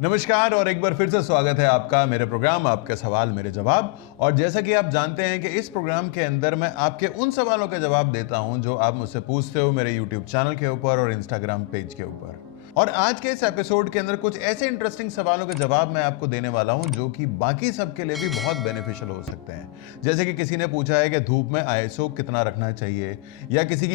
नमस्कार और एक बार फिर से स्वागत है आपका मेरे प्रोग्राम आपके सवाल मेरे जवाब। और जैसा कि आप जानते हैं कि इस प्रोग्राम के अंदर मैं आपके उन सवालों के जवाब देता हूं जो आप मुझसे पूछते हो मेरे यूट्यूब चैनल के ऊपर और इंस्टाग्राम पेज के ऊपर। और आज के इस एपिसोड के अंदर कुछ ऐसे इंटरेस्टिंग सवालों के जवाब मैं आपको देने वाला हूं जो कि बाकी सबके लिए भी बहुत बेनिफिशियल हो सकते हैं। जैसे कि किसी ने पूछा है कि धूप में आईएसओ कितना रखना चाहिए, या किसी की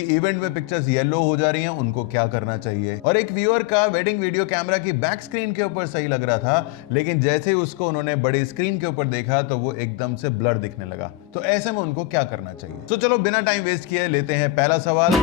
इवेंट में पिक्चर्स येलो हो जा रही हैं उनको क्या करना चाहिए। और एक व्यूअर का वेडिंग वीडियो कैमरा की बैक स्क्रीन के ऊपर सही लग रहा था, लेकिन जैसे ही उसको उन्होंने बड़ी स्क्रीन के ऊपर देखा तो वो एकदम से ब्लर दिखने लगा। तो ऐसे में उनको क्या करना चाहिए। तो चलो बिना टाइम वेस्ट किए लेते हैं पहला सवाल।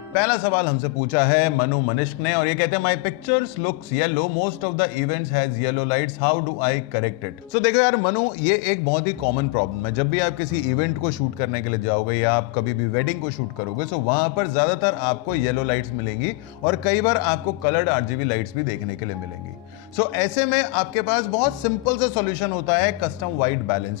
पहला सवाल हमसे पूछा है मनु मनिष्क ने, और ये कहते हैं my pictures looks yellow, most of the events has yellow lights, how do I correct it. So देखो यार मनु, ये एक बहुत ही कॉमन प्रॉब्लम है। जब भी आप किसी इवेंट को शूट करने के लिए जाओगे या आप कभी भी वेडिंग को शूट करोगे तो वहां पर ज्यादातर आपको येलो लाइट्स मिलेंगी और कई बार आपको कलर्ड आरजीबी लाइट्स भी देखने के लिए मिलेंगी। सो ऐसे में आपके पास बहुत सिंपल सा सॉल्यूशन होता है कस्टम वाइट बैलेंस।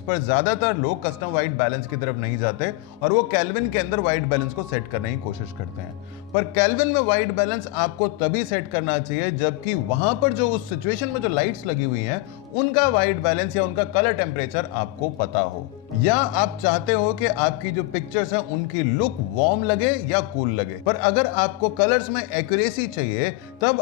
पर ज्यादातर लोग कस्टम वाइट बैलेंस की तरफ नहीं जाते और वो केल्विन के अंदर वाइट बैलेंस को सेट करने की कोशिश करते हैं। पर केल्विन में वाइट बैलेंस आपको तभी सेट करना चाहिए जबकि वहां पर जो उस सिचुएशन में जो लाइट्स लगी हुई हैं उनका वाइट बैलेंस या उनका कलर टेम्परेचर आपको पता हो, या आप चाहते हो कि आपकी जो पिक्चर्स हैं उनकी लुक वार्म लगे या कूल लगे। पर अगर आपको कलर्स में एक्यूरेसी चाहिए तब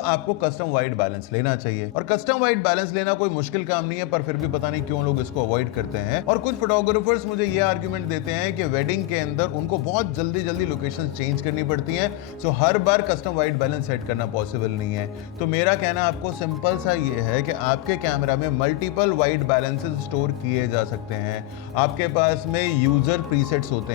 आपको कस्टम वाइट बैलेंस लेना चाहिए। और कस्टम वाइट बैलेंस लेना कोई मुश्किल काम नहीं है, पर फिर भी पता नहीं क्यों लोग इसको अवॉइड करते हैं। और कुछ फोटोग्राफर्स मुझे ये आर्ग्यूमेंट देते हैं कि वेडिंग के अंदर उनको बहुत जल्दी जल्दी लोकेशन चेंज करनी पड़ती है, सो हर बार कस्टम वाइट बैलेंस सेट करना पॉसिबल नहीं है। तो मेरा कहना आपको सिंपल सा ये है कि आपके कैमरा में मल्टीपल वाइट बैलेंसेस स्टोर किए जा सकते हैं। आपके पास में यूजर प्रीसेट्स होते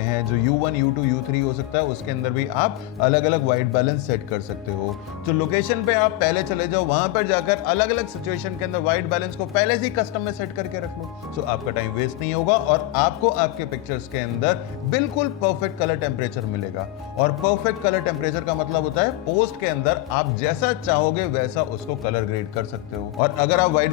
हैं जो U1, U2, U3 हो सकता है, उसके अंदर भी आप अलग अलग वाइट बैलेंस सेट कर सकते हो। तो लोकेशन पे आप पहले चले जाओ, वहां पर जाकर अलग अलग सिचुएशन के अंदर वाइट बैलेंस को पहले से ही कस्टम में सेट करके रख लो। सो आपका टाइम वेस्ट नहीं होगा और आपको आपके पिक्चर्स के अंदर बिल्कुल परफेक्ट कलर टेम्परेचर मिलेगा। और परफेक्ट कलर टेम्परेचर का मतलब होता है पोस्ट के अंदर आप जैसा चाहोगे वैसा उसको कलर ग्रेड कर सकते हो। और अगर आप वाइट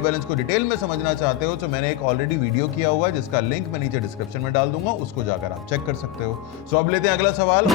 बैलेंस को डिटेल में समझना चाहते हो तो मैंने एक ऑलरेडी वीडियो किया हुआ है जिसका लिंक मैं नीचे डिस्क्रिप्शन में डाल दूंगा, उसको जाकर आप चेक कर सकते हो। सो अब लेते हैं अगला सवाल।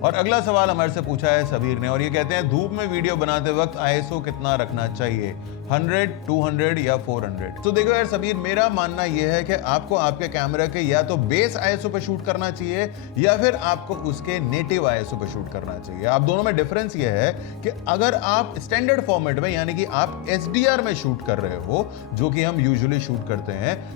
और अगला सवाल हमारे से पूछा है सबीर ने, और ये कहते हैं धूप में वीडियो बनाते वक्त आईएसओ कितना रखना चाहिए, 100, 200 या 400। तो देखो यार सबीर, मेरा मानना यह है कि आपको आपके कैमरा के या तो बेस आईएसओ पे शूट करना चाहिए या फिर आपको उसके नेटिव आईएसओ पे शूट करना चाहिए। आप दोनों में डिफरेंस यह है कि अगर आप स्टैंडर्ड फॉर्मेट में यानी कि आप एचडीआर में शूट कर रहे हो, जो कि हम यूजुअली शूट करते हैं,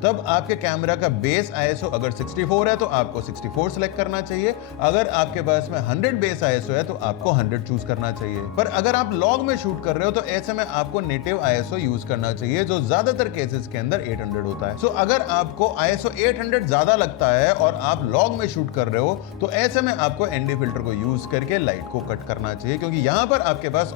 तब आपके कैमरा का बेस आईएसओ अगर 64 है तो आपको 64 सेलेक्ट करना चाहिए। अगर आपके पास में 100 बेस आईएसओ है तो आपको 100 चूज करना चाहिए। पर अगर आप लॉग में शूट कर रहे हो तो ऐसे में आपको नेटिव आईएसओ यूज करना चाहिए, जो ज्यादातर केसेस के अंदर 800 होता है। सो अगर आपको आईएसओ 800 ज्यादा लगता है और आप लॉग में शूट कर रहे हो तो ऐसे में आपको एनडी फिल्टर को यूज करके लाइट को कट करना चाहिए, क्योंकि यहां पर आपके पास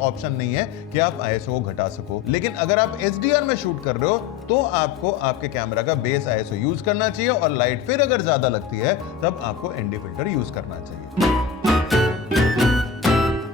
ऑप्शन नहीं है कि आप आईएसओ को घटा सको। लेकिन अगर आप एचडीआर में शूट कर रहे हो तो आपको आपके कैमरा का बेस आईएसओ यूज करना चाहिए और लाइट फिर अगर ज्यादा लगती है तब आपको एनडी फिल्टर यूज करना चाहिए।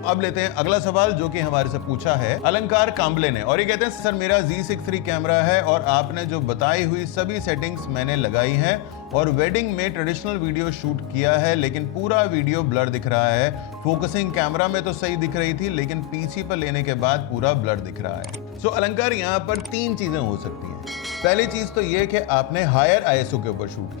अब लेते हैं अगला सवाल जो कि हमारे से पूछा है अलंकार कांबले ने, और ये कहते हैं सर मेरा Z6 कैमरा है और आपने जो बताई हुई सभी सेटिंग्स मैंने लगाई हैं और वेडिंग में ट्रेडिशनल वीडियो शूट किया है, लेकिन पूरा वीडियो ब्लर दिख रहा है। फोकसिंग कैमरा में तो सही दिख रही थी लेकिन पीसी पर लेने के बाद पूरा ब्लर दिख रहा है। सो अलंकार, यहाँ पर 3 चीजें हो सकती हैं। पहली चीज तो यह कि आपने हायर आईएसओ के ऊपर शूट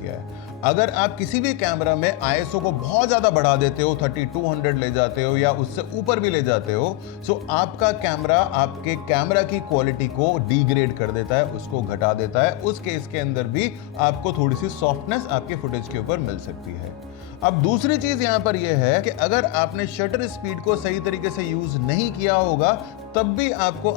किया है। अगर आप किसी भी कैमरा में आईएसओ को बहुत ज्यादा बढ़ा देते हो, 3200 ले जाते हो या उससे ऊपर भी ले जाते हो, सो आपका कैमरा आपके कैमरा की क्वालिटी को डिग्रेड कर देता है, उसको घटा देता है। उस केस के अंदर भी आपको थोड़ी सी सॉफ्टनेस आपके फुटेज के ऊपर मिल सकती है। अब दूसरी चीज यहां पर यह है कि अगर आपने शटर स्पीड को सही तरीके से यूज नहीं किया होगा तब भी आपको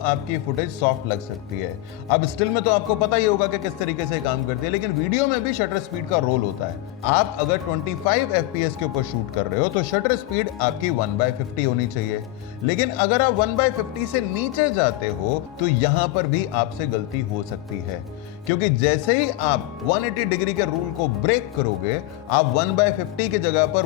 आपकी फुटेज सॉफ्ट लग सकती है। अब स्टिल में तो आपको पता ही होगा कि किस तरीके से काम करती है, लेकिन वीडियो में भी शटर स्पीड का रोल होता है। आप अगर 25 FPS के ऊपर शूट कर रहे हो तो शटर स्पीड आपकी 1/50 होनी चाहिए, लेकिन अगर आप 1/50 से नीचे जाते हो तो यहां पर भी आपसे गलती हो सकती है, क्योंकि जैसे ही आप 180 डिग्री के रूल को ब्रेक करोगे, आप 1/50 की जगह पर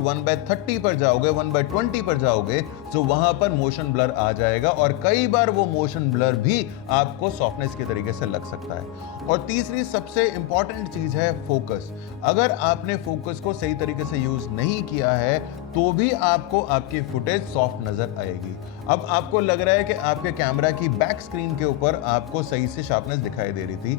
1/30 पर जाओगे, 1/20 पर जाओगे, तो वहां पर मोशन ब्लर आ जाएगा और कई बार वो मोशन ब्लर भी आपको सॉफ्टनेस के तरीके से लग सकता है। और तीसरी सबसे इंपॉर्टेंट चीज है फोकस। अगर आपने फोकस को सही तरीके से यूज नहीं किया है तो भी आपको आपकी फुटेज सॉफ्ट नजर आएगी। अब आपको लग रहा है कि आपके कैमरा की बैक स्क्रीन के ऊपर आपको सही से शार्पनेस दिखाई दे रही थी,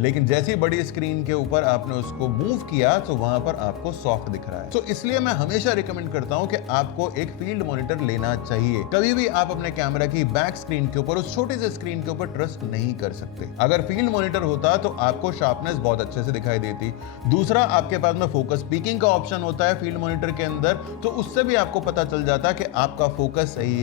लेकिन जैसी बड़ी स्क्रीन के ऊपर आपने उसको मूव किया तो वहां पर आपको सॉफ्ट दिख रहा है। तो इसलिए मैं हमेशा रिकमेंड करता हूं कि आपको एक फील्ड मॉनिटर लेना चाहिए। कभी भी आप अपने कैमरा की बैक स्क्रीन के ऊपर, उस छोटे से स्क्रीन के ऊपर ट्रस्ट नहीं कर सकते। अगर फील्ड मॉनिटर होता तो आपको शार्पनेस बहुत अच्छे से दिखाई देती। दूसरा, आपके पास में फोकस पीकिंग का ऑप्शन होता है फील्ड मॉनिटर के अंदर, तो उससे भी आपको पता चल जाता कि आपका फोकस सही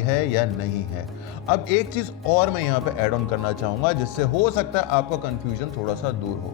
है या नहीं है। अब एक चीज और मैं यहां पे ऐड ऑन करना चाहूंगा जिससे हो सकता है आपका कंफ्यूजन थोड़ा सा दूर हो।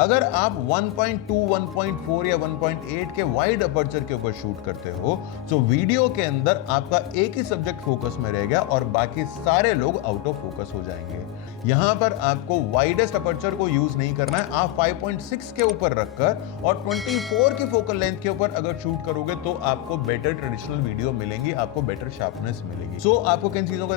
अगर आप 1.2, 1.4 या 1.8 के वाइड अपर्चर के ऊपर शूट करते हो तो वीडियो के अंदर आपका एक ही सब्जेक्ट फोकस में रहेगा और बाकी सारे लोग आउट ऑफ फोकस हो जाएंगे। यहां पर आपको वाइडेस्ट अपर्चर को यूज नहीं करना है। आप 5.6 के ऊपर रखकर और 24 की फोकल लेंथ के ऊपर अगर शूट करोगे तो आपको बेटर ट्रेडिशनल वीडियो मिलेंगी, आपको बेटर शार्पनेस मिलेगी। सो आपको किन चीजों का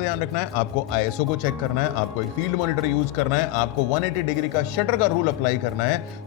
ध्यान रखना है? आपको आईएसओ को चेक करना है, आपको एक फील्ड मॉनिटर यूज करना है, आपको 180 डिग्री का शटर का रूल अप्लाई करना है।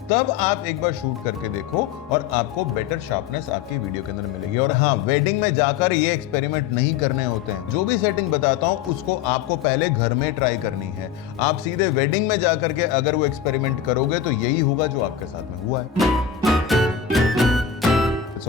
तब आप एक बार शूट करके देखो और आपको बेटर शार्पनेस आपकी वीडियो के अंदर मिलेगी। और हाँ, वेडिंग में जाकर ये एक्सपेरिमेंट नहीं करने होते हैं। जो भी सेटिंग बताता हूं उसको आपको पहले घर में ट्राई करनी है। आप सीधे वेडिंग में जाकर के अगर वो एक्सपेरिमेंट करोगे तो यही होगा जो आपके साथ में हुआ है।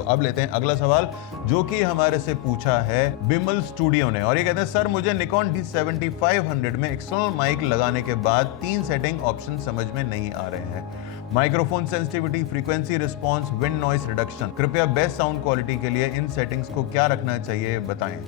अब लेते हैं अगला सवाल जो कि हमारे से पूछा है बिमल स्टूडियो ने, और ये कहते हैं सर मुझे निकॉन D7500 में एक्सटर्नल माइक लगाने के बाद 3 सेटिंग ऑप्शन समझ में नहीं आ रहे हैं। Microphone sensitivity, frequency response, wind noise reduction. कृपया बेस्ट साउंड क्वालिटी के लिए इन सेटिंग्स को क्या रखना चाहिए बताएं।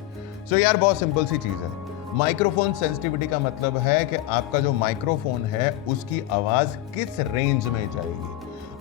सो यार बहुत सिंपल सी चीज है। माइक्रोफोन सेंसिटिविटी का मतलब है कि आपका जो माइक्रोफोन है उसकी आवाज किस रेंज में जाएगी।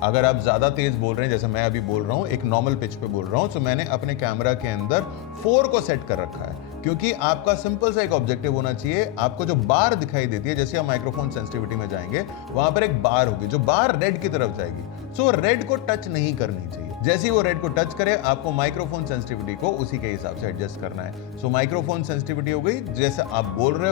अगर आप ज्यादा तेज बोल रहे हैं, जैसे मैं अभी बोल रहा हूं, एक नॉर्मल पिच पे बोल रहा हूं, तो मैंने अपने कैमरा के अंदर 4 को सेट कर रखा है, क्योंकि आपका सिंपल सा एक ऑब्जेक्टिव होना चाहिए। आपको जो बार दिखाई देती है, जैसे आप माइक्रोफोन सेंसिटिविटी में जाएंगे वहां पर एक बार होगी, जो बार रेड की तरफ जाएगी। सो रेड को टच नहीं करनी चाहिए। जैसे ही वो रेड को टच करे आपको माइक्रोफोन सेंसिटिविटी को उसी के हिसाब से एडजस्ट करना है। सो माइक्रोफोन सेंसिटिविटी हो गई, जैसे आप बोल रहे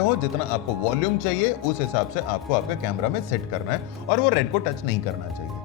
हो जितना आपको वॉल्यूम चाहिए उस हिसाब से आपको आपके कैमरा में सेट करना है और वो रेड को टच नहीं करना चाहिए।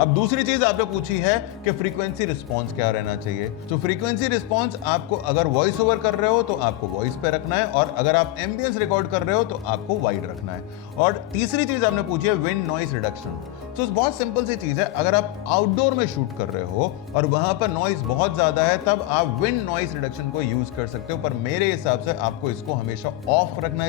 अब दूसरी चीज आपने पूछी है कि फ्रीक्वेंसी रिस्पांस क्या रहना चाहिए। तो फ्रीक्वेंसी रिस्पांस आपको अगर वॉइस ओवर कर रहे हो तो आपको वॉइस पे रखना है, और अगर आप एम्बियंस रिकॉर्ड कर रहे हो तो आपको वाइड रखना है। और तीसरी चीज आपने पूछी है विंड नॉइस रिडक्शन। तो बहुत सिंपल सी चीज है, अगर आप आउटडोर में शूट कर रहे हो और वहां पर नॉइस बहुत ज्यादा है तब आप विंड नॉइस रिडक्शन को यूज कर सकते हो, पर मेरे हिसाब से आपको इसको हमेशा ऑफ रखना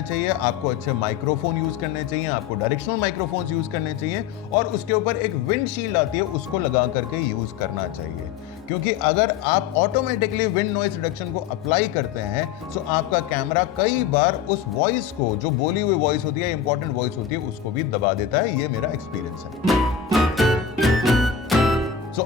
चाहिए। आपको अच्छे माइक्रोफोन यूज करने चाहिए, आपको डायरेक्शनल माइक्रोफोन्स यूज करने चाहिए, और उसके ऊपर एक विंड शील्ड आती है उसको लगा करके यूज करना चाहिए। क्योंकि अगर आप ऑटोमेटिकली विंड नॉइस रिडक्शन को अप्लाई करते हैं तो आपका कैमरा कई बार उस वॉइस को, जो बोली हुई वॉइस होती है, इंपॉर्टेंट वॉइस होती है, उसको भी दबा देता है। ये मेरा एक्सपीरियंस है।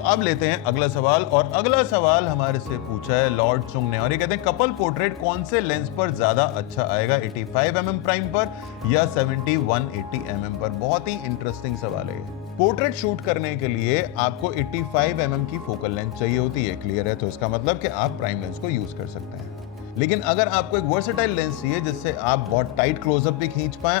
अब लेते हैं अगला सवाल, और अगला सवाल हमारे से पूछा है लॉर्ड चुंग ने, और ये कहते हैं कपल पोर्ट्रेट कौन से लेंस पर ज्यादा अच्छा आएगा, 85mm प्राइम पर या 70-180 mm पर। बहुत ही इंटरेस्टिंग सवाल है। पोर्ट्रेट शूट करने के लिए आपको 85mm की फोकल लेंथ चाहिए होती है, क्लियर है। तो इसका मतलब कि आप प्राइम लेंस को यूज कर सकते हैं। लेकिन अगर आपको एक वर्सेटाइल लेंस चाहिए जिससे आप बहुत टाइट क्लोजअप भी खींच पाएं,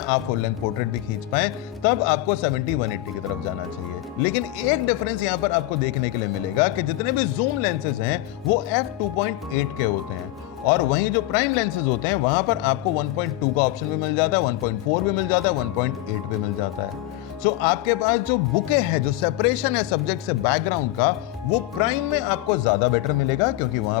आप फुल लेंथ पोर्ट्रेट भी खींच पाएं, तब आपको 70-180 की तरफ जाना चाहिए। लेकिन एक डिफरेंस यहां पर आपको देखने के लिए मिलेगा कि जितने भी जूम लेंसेज हैं वो f2.8 के होते हैं, और वहीं जो प्राइम लेंसेज होते हैं वहां पर आपको 1.2 का ऑप्शन भी मिल जाता है, 1.4 भी मिल जाता है, 1.8 भी मिल जाता है। सो आपके पास जो बुके है, जो सेपरेशन है सब्जेक्ट से बैकग्राउंड का, वो प्राइम में आपको ज्यादा बेटर मिलेगा, क्योंकि वहां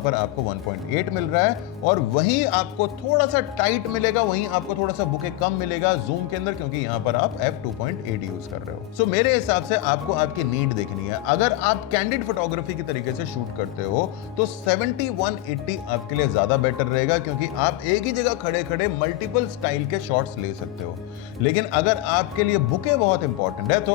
पर आपको 1.8 मिल रहा है, और वहीं आपको थोड़ा सा टाइट मिलेगा, वहीं आपको थोड़ा सा बुके कम मिलेगा जूम के अंदर, क्योंकि यहां पर आप f2.8 यूज कर रहे हो। सो मेरे हिसाब से आपको आपकी नीड देखनी है। अगर आप कैंडिड फोटोग्राफी की तरीके से शूट करते हो तो 70-180 आपके लिए ज्यादा बेटर रहेगा, क्योंकि आप एक ही जगह खड़े खड़े मल्टीपल स्टाइल के शॉट्स ले सकते हो। लेकिन अगर आपके लिए बुके बहुत इंपॉर्टेंट है तो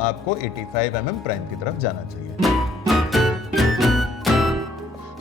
आपको 85mm प्राइम की तरफ जाना चाहिए।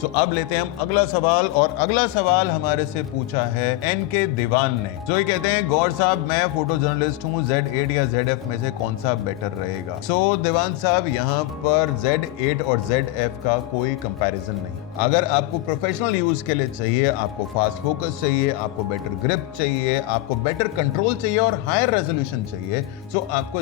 सो अब लेते हैं हम अगला सवाल, और अगला सवाल हमारे से पूछा है एनके दीवान ने, जो ये कहते हैं गौर साहब मैं फोटो जर्नलिस्ट हूँ, Z8 या ZF में से कौन सा बेटर रहेगा। सो दीवान साहब यहाँ पर Z8 और ZF का कोई कंपैरिजन नहीं। अगर आपको प्रोफेशनल यूज के लिए चाहिए, आपको फास्ट फोकस चाहिए, आपको बेटर ग्रिप चाहिए, आपको बेटर कंट्रोल चाहिए और हायर रेजोल्यूशन चाहिए, तो आपको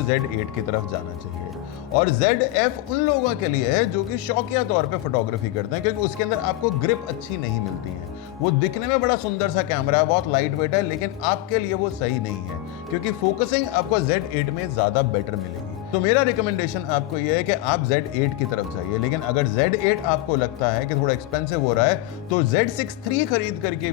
Z8 की तरफ जाना चाहिए। और ZF उन लोगों के लिए है जो कि शौकिया तौर पे फोटोग्राफी करते हैं, क्योंकि उसके अंदर आपको ग्रिप अच्छी नहीं मिलती है। वो दिखने में बड़ा सुंदर सा कैमरा है, बहुत लाइट वेट है, लेकिन आपके लिए वो सही नहीं है, क्योंकि फोकसिंग आपको Z8 में ज्यादा बेटर मिलेगी। तो मेरा रिकमेंडेशन आपको यह है कि आप Z8 की तरफ जाइए। लेकिन अगर Z8 आपको लगता है कि थोड़ा एक्सपेंसिव हो रहा है, तो Z6 खरीद करके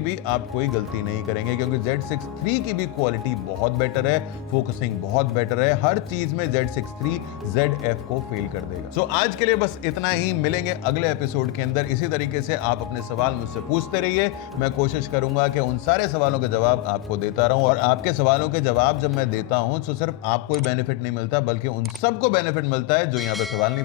भी आप कोई गलती नहीं करेंगे, क्योंकि Z6 की भी क्वालिटी बहुत बेटर है, फोकसिंग बहुत बेटर है, हर चीज में Z6 ZF को फेल कर देगा। सो आज के लिए बस इतना ही, मिलेंगे अगले एपिसोड के अंदर। इसी तरीके से आप अपने सवाल मुझसे पूछते रहिए, मैं कोशिश करूंगा कि उन सारे सवालों के जवाब आपको देता रहूं। और आपके सवालों के जवाब जब मैं देता हूं तो सिर्फ आपको ही बेनिफिट नहीं मिलता, बल्कि उन सबको बेनिफिट मिलता है जो यहाँ पे सवाल नहीं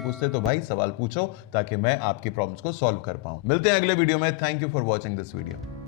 पूछते। तो भाई सवाल पूछो ताकि मैं आपकी प्रॉब्लम्स को सॉल्व कर पाऊं। मिलते हैं अगले वीडियो में। Thank you for watching this video.